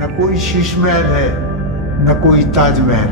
न कोई शीश महल है न कोई ताजमहल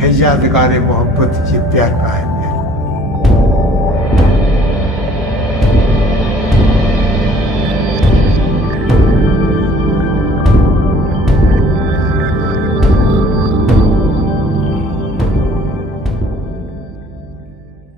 है, यादगार मोहब्बत ये प्यार का है मेरा।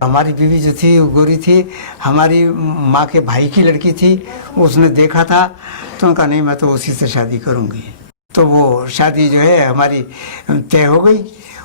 हमारी बीवी जो थी वो गोरी थी, हमारी माँ के भाई की लड़की थी। उसने देखा था तो उनका नहीं, मैं तो उसी से शादी करूँगी। तो वो शादी जो है हमारी तय हो गई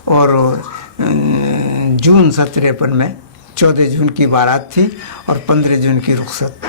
और जून 1953 में 14 जून की बारात थी और 15 जून की रुखसत।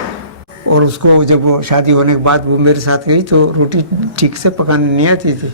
और उसको जब वो शादी होने के बाद वो मेरे साथ गई तो रोटी ठीक से पकाने नहीं आती थी,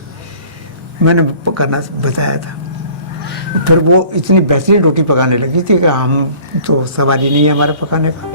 मैंने पकाना बताया था। फिर वो इतनी बेहतरीन रोटी पकाने लगी थी कि हम तो सवारी नहीं है हमारे पकाने का।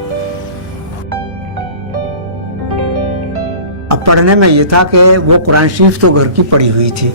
अब पढ़ने में ये था कि वो कुरान शरीफ तो घर की पढ़ी हुई थी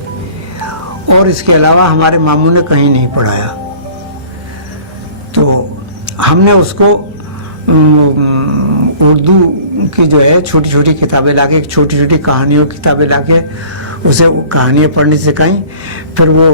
और इसके अलावा हमारे मामू ने कहीं नहीं पढ़ाया। तो हमने उसको उर्दू की जो है छोटी छोटी किताबें लाके, छोटी छोटी कहानियों की किताबें लाके उसे कहानियाँ पढ़नी सिखाई। फिर वो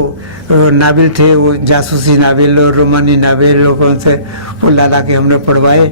नावल थे, वो जासूसी नावल और रोमानी नावल और कौन से वो ला के हमने पढ़वाए।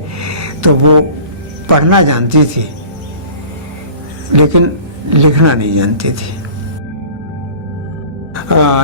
तो वो पढ़ना जानती थी लेकिन लिखना नहीं जानती थी।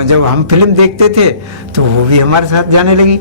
जब हम फिल्म देखते थे तो वो भी हमारे साथ जाने लगी,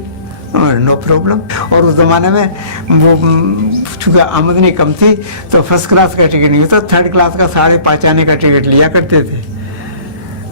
नो प्रॉब्लम। और उस जमाने में वो चूँकि आमदनी कम थी तो फर्स्ट क्लास का टिकट नहीं होता, थर्ड क्लास का 5.5 आने का टिकट लिया करते थे।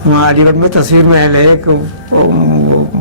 वहाँ अलीगढ़ में तस्वीर महल है एक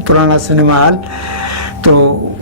पुराना सिनेमा हॉल, तो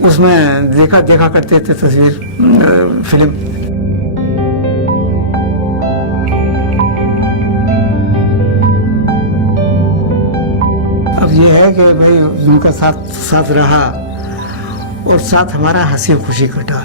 उसमें देखा करते थे तस्वीर फिल्म। अब ये है कि भाई उनका साथ रहा और साथ हमारा हंसी खुशी कटा।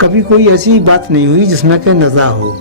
कभी कोई ऐसी बात नहीं हुई जिसमें कि नज़ा हो।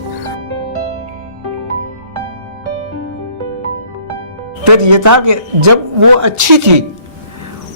फिर ये था कि जब वो अच्छी थी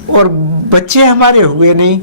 और बच्चे हमारे हुए नहीं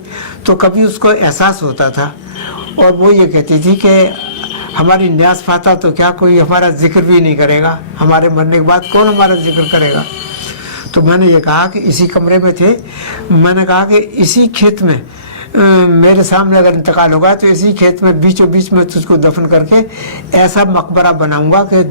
तो कभी उसको एहसास होता था और वो ये कहती थी कि हमारी न्यास फाता तो क्या कोई हमारा जिक्र भी नहीं करेगा, हमारे मरने के बाद कौन हमारा जिक्र करेगा। तो मैंने ये कहा कि इसी कमरे में थे, मैंने कहा कि इसी खेत में मेरे सामने अगर इंतकाल होगा तो इसी खेत में बीचों बीच में तुझको दफन करके ऐसा मकबरा बनाऊंगा कि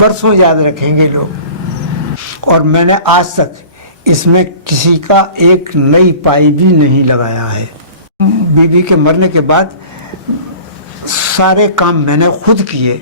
बरसों याद रखेंगे लोग। और मैंने आज तक इसमें किसी का एक नई पाई भी नहीं लगाया है। बीवी के मरने के बाद सारे काम मैंने खुद किए।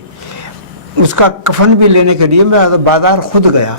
उसका कफन भी लेने के लिए मैं बाजार खुद गया।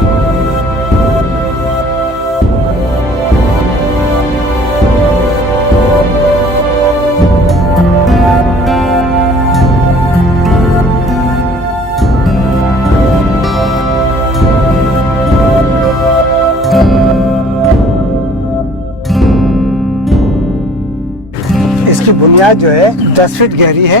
बुनियाद जो है 10 फीट गहरी है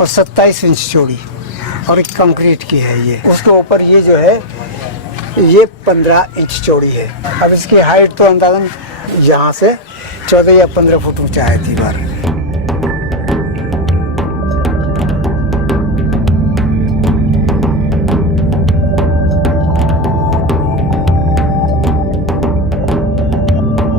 और 27 इंच चौड़ी और एक कंक्रीट की है ये। उसके ऊपर ये जो है ये 15 इंच चौड़ी है। अब इसकी हाइट तो अंदाजन यहाँ से 14 या 15 फुट ऊंचा है दीवार।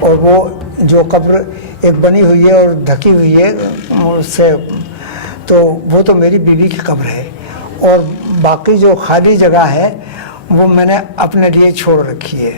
और वो जो कब्र एक बनी हुई है और ढकी हुई है उससे, तो वो तो मेरी बीवी की कब्र है। और बाकी जो खाली जगह है वो मैंने अपने लिए छोड़ रखी है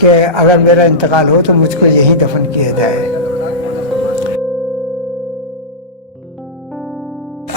कि अगर मेरा इंतकाल हो तो मुझको यहीं दफन किया जाए।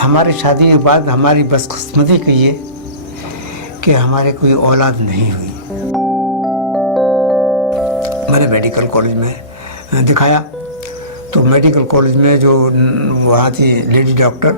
हमारी शादी के बाद हमारी बदकिस्मती की ये कि हमारे कोई औलाद नहीं हुई। मैंने मेडिकल कॉलेज में दिखाया तो मेडिकल कॉलेज में जो वहाँ थी लेडी डॉक्टर,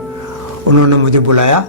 उन्होंने मुझे बुलाया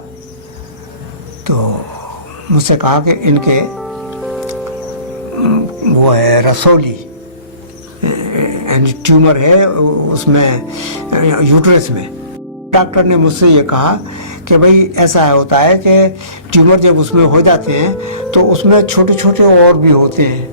तो मुझसे कहा कि इनके वो है रसौली यानी ट्यूमर है उसमें यूट्रस में। डॉक्टर ने मुझसे ये कहा कि भाई ऐसा होता है कि ट्यूमर जब उसमें हो जाते हैं तो उसमें छोटे छोटे और भी होते हैं,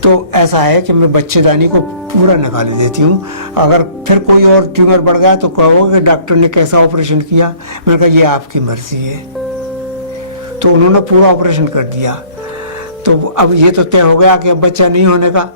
तो ऐसा है कि मैं बच्चेदानी को पूरा निकाल देती हूँ। अगर फिर कोई और ट्यूमर बढ़ गया तो कहोगे कि डॉक्टर ने कैसा ऑपरेशन किया। मैंने कहा ये आपकी मर्जी है। तो उन्होंने पूरा ऑपरेशन कर दिया। तो अब ये तो तय हो गया कि अब बच्चा नहीं होने का।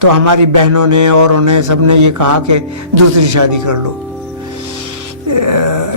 तो हमारी बहनों ने और उन्हें सबने ये कहा कि दूसरी शादी कर लो,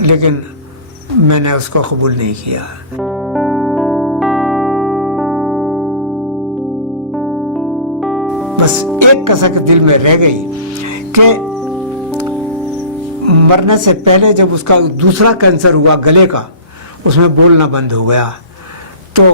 लेकिन मैंने उसको कबूल नहीं किया। बस एक कसक दिल में रह गई कि मरने से पहले जब उसका दूसरा कैंसर हुआ गले का, उसमें बोलना बंद हो गया, तो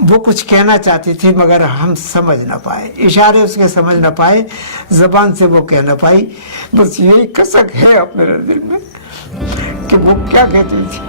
वो कुछ कहना चाहती थी मगर हम समझ ना पाए, इशारे उसके समझ ना पाए, जबान से वो कह ना पाई। बस यही कसक है अब मेरे दिल में कि वो क्या कहती थी।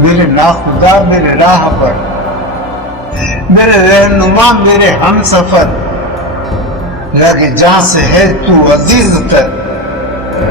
मेरे नाखुदा मेरे राह पर, मेरे रहनुमा मेरे हम सफर, लगे जहां से है तू अजीज तर,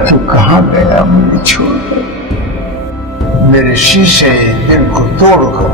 तू कहाँ गया मुझे छोड़कर, मेरे शीशे दिल को तोड़कर,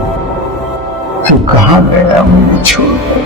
तू कहाँ गया मुझे छोड़कर।